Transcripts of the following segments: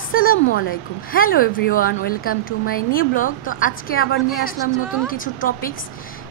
আসসালামু আলাইকুম, hello everyone, welcome to my new blog. তো আজকে আবার নিয়ে আসলাম নতুন কিছু টপিকস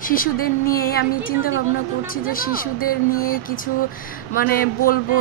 শিশুদের নিয়ে। আমি চিন্তা ভাবনা করছি যে শিশুদের নিয়ে কিছু বলবো।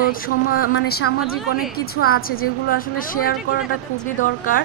সামাজিক অনেক কিছু আছে যেগুলো আসলে শেয়ার করাটা খুবই দরকার।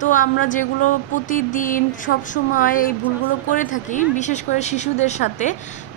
তো আমরা যেগুলো প্রতিদিন সব সময় এই ভুলগুলো করে থাকি, বিশেষ করে শিশুদের সাথে।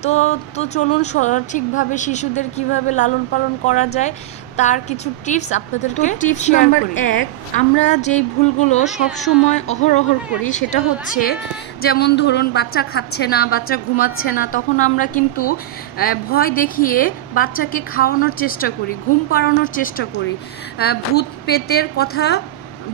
তো তো চলুন সঠিকভাবে শিশুদের কিভাবে লালন পালন করা যায় তার কিছু টিপস আপনাদেরকে টিপস নাম্বার 1, আমরা যেই ভুলগুলো সব সময় অহরহ করি সেটা হচ্ছে, যেমন ধরুন বাচ্চা খাচ্ছে না, বাচ্চা ঘুমাচ্ছে না, তখন আমরা কিন্তু ভয় দেখিয়ে বাচ্চাকে খাওয়ানোর চেষ্টা করি, ঘুম পাড়ানোর চেষ্টা করি, ভূত পেতের কথা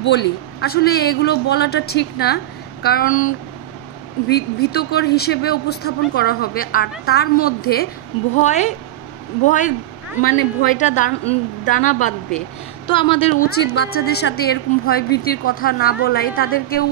বলি। আসলে এগুলো বলাটা ঠিক না, কারণ ভীতকর হিসেবে উপস্থাপন করা হবে, আর তার মধ্যে ভয় ভয় ভয়টা দানা বাঁধবে। তো আমাদের উচিত বাচ্চাদের সাথে এরকম ভয় ভীতির কথা না বলাই, তাদেরকেও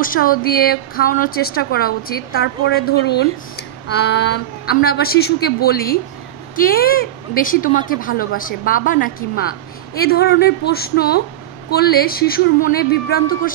উৎসাহ দিয়ে খাওয়ানোর চেষ্টা করা উচিত। তারপরে ধরুন আমরা আবার শিশুকে বলি, কে বেশি তোমাকে ভালোবাসে, বাবা নাকি মা? এ ধরনের প্রশ্ন করলে শিশুর মনে বিভ্রান্তকর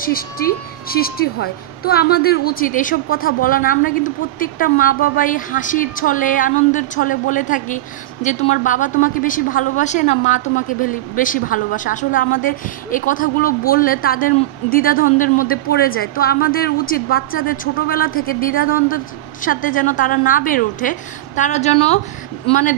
সৃষ্টি হয়। তো আমাদের উচিত এসব কথা বলা না। আমরা কিন্তু প্রত্যেকটা মা বাবাই হাসির ছলে, আনন্দের ছলে বলে থাকি যে তোমার বাবা তোমাকে বেশি ভালোবাসে না মা তোমাকে বেশি ভালোবাসে। আসলে আমাদের এই কথাগুলো বললে তাদের দ্বিধাদ্বন্দ্বের মধ্যে পড়ে যায়। তো আমাদের উচিত বাচ্চাদের ছোটোবেলা থেকে দ্বিধাদ্বন্দ্বের সাথে যেন তারা না বেড়ে ওঠে, তারা যেন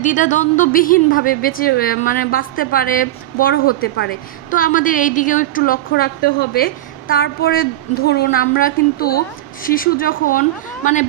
দ্বিধাদ্বন্দ্ববিহীনভাবে বাঁচতে পারে, বড় হতে পারে। তো আমাদের এই দিকেও একটু লক্ষ্য রাখতে হবে। তারপরে ধরুন আমরা কিন্তু শিশু যখন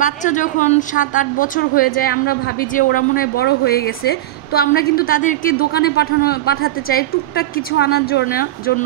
বাচ্চা যখন 7-8 বছর হয়ে যায়, আমরা ভাবি যে ওরা মনে হয় বড় হয়ে গেছে। তো আমরা কিন্তু তাদেরকে দোকানে পাঠাতে চাই টুকটাক কিছু আনার জন্য।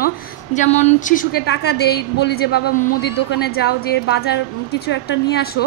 যেমন শিশুকে টাকা দেই, বলি যে বাবা মুদির দোকানে যাও, যে বাজার কিছু একটা নিয়ে আসো।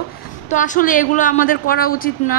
তো আসলে এগুলো আমাদের করা উচিত না,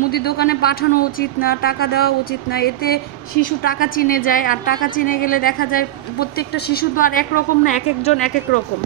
মুদির দোকানে পাঠানো উচিত না, টাকা দেওয়া উচিত না। এতে শিশু টাকা চিনে যায়, আর টাকা চিনে গেলে দেখা যায় প্রত্যেকটা শিশু তো আর একরকম না, এক একজন এক এক রকম।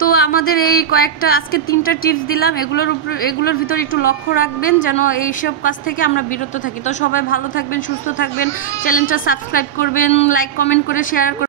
তো আমাদের এই কয়েকটা আজকে 3টা টিপস দিলাম, এগুলোর ভিতরে একটু লক্ষ্য রাখবেন যেন এইসব কাজ থেকে আমরা বিরত থাকি। তো সবাই ভালো থাকবেন, সুস্থ থাকবেন, চ্যানেলটা সাবস্ক্রাইব করবেন, লাইক কমেন্ট করে শেয়ার করবেন।